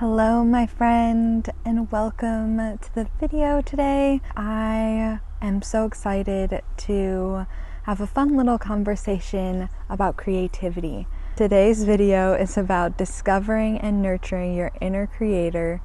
Hello my friend, and welcome to the video today. I am so excited to have a fun little conversation about creativity. Today's video is about discovering and nurturing your inner creator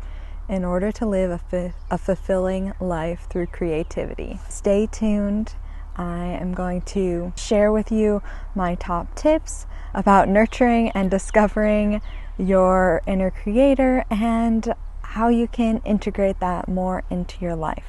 in order to live a fulfilling life through creativity. Stay tuned. I am going to share with you my top tips about nurturing and discovering your inner creator and how you can integrate that more into your life.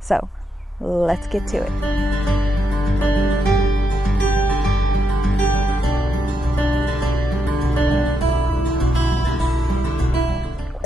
So let's get to it.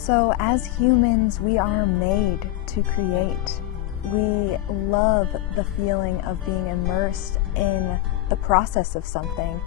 So as humans, we are made to create. We love the feeling of being immersed in the process of something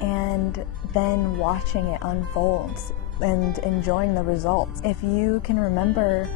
and then watching it unfold and enjoying the results. If you can remember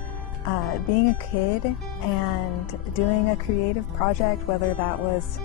being a kid and doing a creative project, whether that was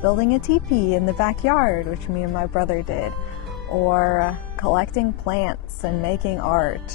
building a teepee in the backyard, which me and my brother did, or collecting plants and making art,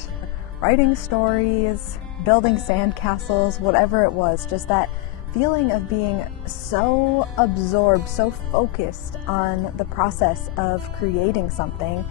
writing stories, building sandcastles, whatever it was, just that feeling of being so absorbed, so focused on the process of creating something,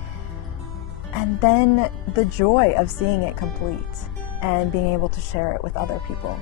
and then the joy of seeing it complete and being able to share it with other people.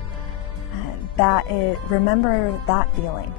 Remember that feeling.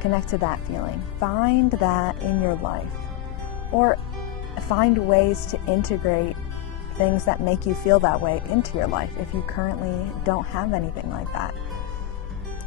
Connect to that feeling. Find that in your life, or find ways to integrate things that make you feel that way into your life if you currently don't have anything like that.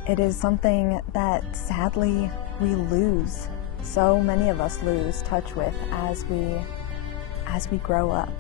It is something that sadly we lose. So many of us lose touch with as we grow up.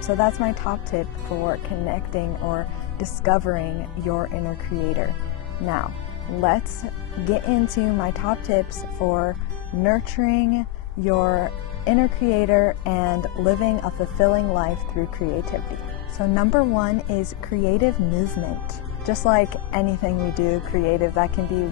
So that's my top tip for connecting or discovering your inner creator. Now, let's get into my top tips for nurturing your inner creator and living a fulfilling life through creativity. So number one is creative movement. Just like anything we do creative, that can be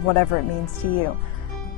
whatever it means to you.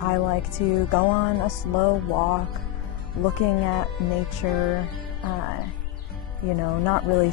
I like to go on a slow walk, looking at nature, not really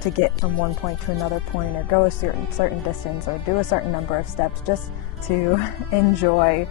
to get from one point to another point or go a certain distance or do a certain number of steps, just to enjoy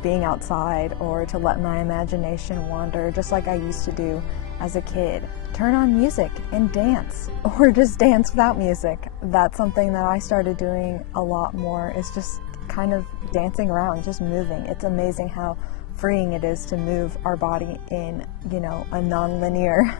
being outside or to let my imagination wander, just like I used to do as a kid. Turn on music and dance, or just dance without music. That's something that I started doing a lot more, is just kind of dancing around, just moving. It's amazing how freeing it is to move our body in, a non-linear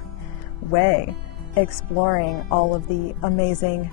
way, exploring all of the amazing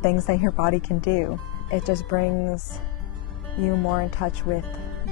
things that your body can do. It just brings you more in touch with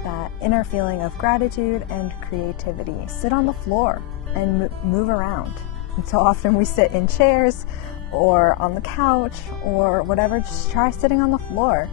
that inner feeling of gratitude and creativity. Sit on the floor and move around. And so often we sit in chairs or on the couch or whatever. Just try sitting on the floor.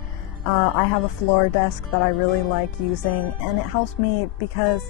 I have a floor desk that I really like using, and it helps me because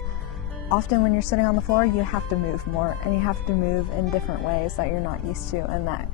often when you're sitting on the floor, you have to move more, and you have to move in different ways that you're not used to, and that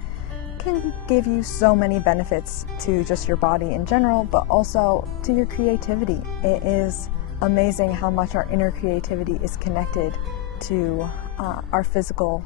can give you so many benefits to just your body in general, but also to your creativity. It is amazing how much our inner creativity is connected to our physical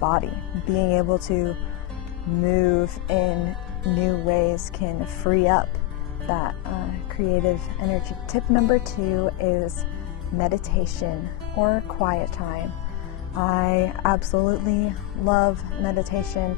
body. Being able to move in new ways can free up that creative energy. Tip number 2 is meditation or quiet time. I absolutely love meditation.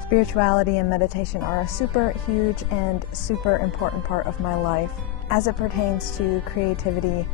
Spirituality and meditation are a super huge and super important part of my life. As it pertains to creativity,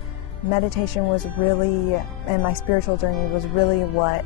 meditation was really, and my spiritual journey was really what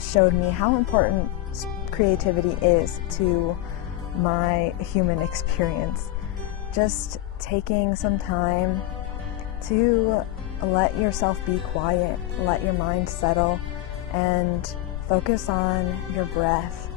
showed me how important creativity is to my human experience. Just taking some time to let yourself be quiet, let your mind settle, and focus on your breath,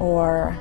or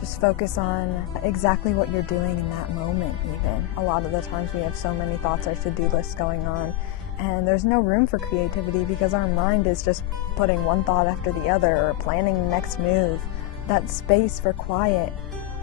just focus on exactly what you're doing in that moment even. A lot of the times we have so many thoughts or to-do lists going on, and there's no room for creativity because our mind is just putting one thought after the other or planning the next move. That space for quiet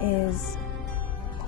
is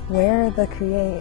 where the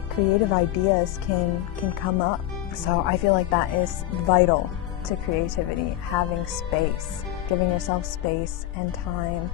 creative ideas can come up. So I feel like that is vital to creativity, having space, giving yourself space and time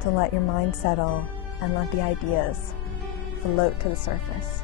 to let your mind settle and let the ideas float to the surface.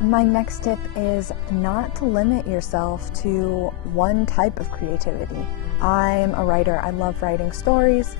My next tip is not to limit yourself to one type of creativity. I'm a writer. I love writing stories,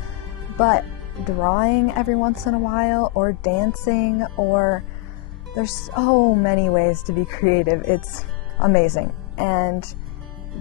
but drawing every once in a while, or dancing, or there's so many ways to be creative. It's amazing. And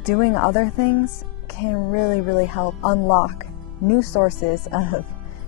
doing other things can really, really help unlock new sources of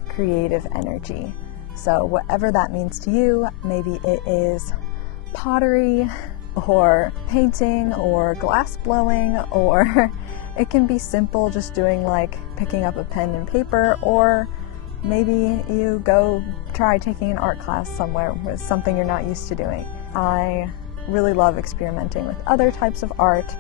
creative energy. So whatever that means to you, maybe it is pottery or painting or glass blowing, or it can be simple, just doing like picking up a pen and paper, or maybe you go try taking an art class somewhere with something you're not used to doing. I really love experimenting with other types of art,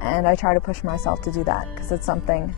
and I try to push myself to do that because it's something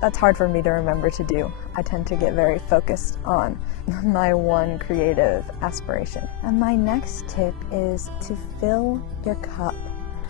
that's hard for me to remember to do. I tend to get very focused on my one creative aspiration. And my next tip is to fill your cup.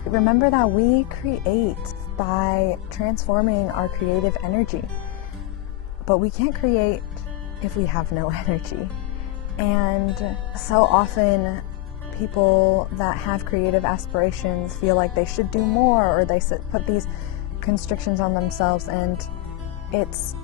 Remember that we create by transforming our creative energy, but we can't create if we have no energy. And so often people that have creative aspirations feel like they should do more, or they put these constrictions on themselves, and it's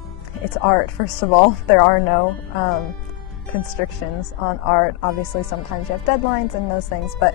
art. First of all, there are no constrictions on art. Obviously sometimes you have deadlines and those things, but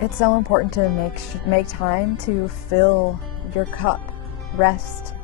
it's so important to make time to fill your cup. Rest,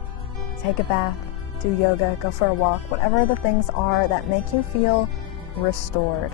take a bath, do yoga, go for a walk, whatever the things are that make you feel restored.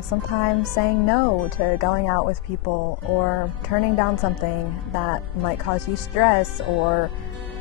Sometimes saying no to going out with people, or turning down something that might cause you stress, or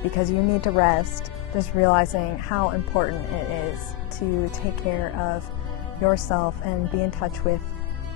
because you need to rest. Just realizing how important it is to take care of yourself and be in touch with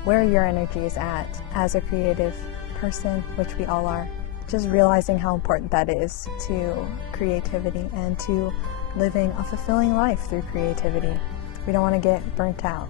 where your energy is at as a creative person, which we all are. Just realizing how important that is to creativity and to living a fulfilling life through creativity. We don't want to get burnt out.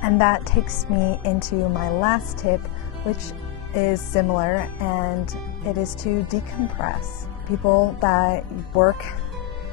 And that takes me into my last tip, which is similar, and it is to decompress. People that work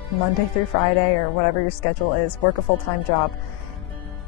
Monday through Friday, or whatever your schedule is, work a full-time job,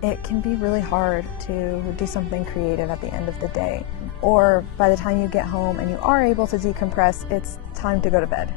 it can be really hard to do something creative at the end of the day. Or by the time you get home and you are able to decompress, it's time to go to bed.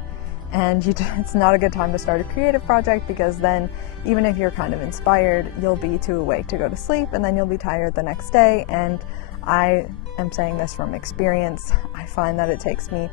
And it's not a good time to start a creative project, because then even if you're kind of inspired, you'll be too awake to go to sleep, and then you'll be tired the next day. And I am saying this from experience. I find that it takes me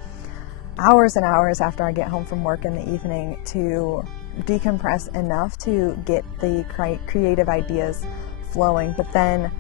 hours and hours after I get home from work in the evening to decompress enough to get the creative ideas flowing, but then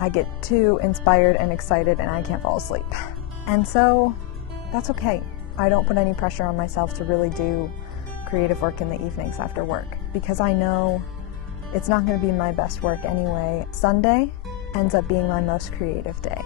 I get too inspired and excited and I can't fall asleep. And so that's okay. I don't put any pressure on myself to really do creative work in the evenings after work, because I know it's not going to be my best work anyway. Sunday ends up being my most creative day,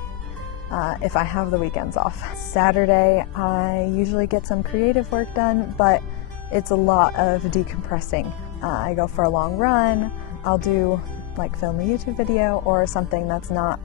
if I have the weekends off. Saturday, I usually get some creative work done, but it's a lot of decompressing. I go for a long run. I'll do like film a YouTube video or something that's not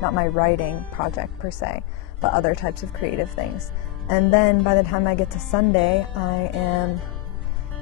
my writing project per se, but other types of creative things. And then by the time I get to Sunday, I am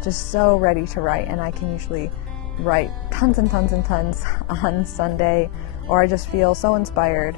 just so ready to write, and I can usually write tons and tons and tons on Sunday, or I just feel so inspired.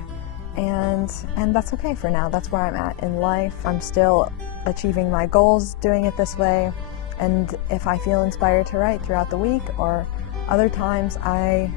And that's okay for now. That's where I'm at in life. I'm still achieving my goals doing it this way, and if I feel inspired to write throughout the week or other times, I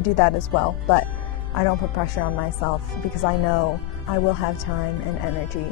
do that as well. But I don't put pressure on myself, because I know I will have time and energy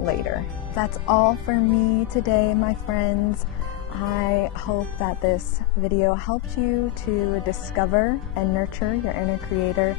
later. That's all for me today, my friends. I hope that this video helped you to discover and nurture your inner creator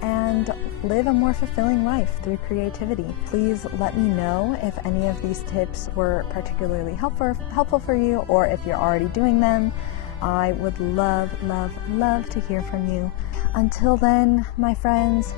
and live a more fulfilling life through creativity. Please let me know if any of these tips were particularly helpful for you, or if you're already doing them. I would love, love, love to hear from you. Until then, my friends,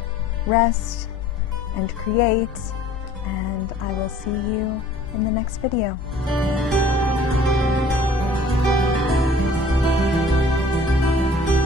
rest and create, and I will see you in the next video.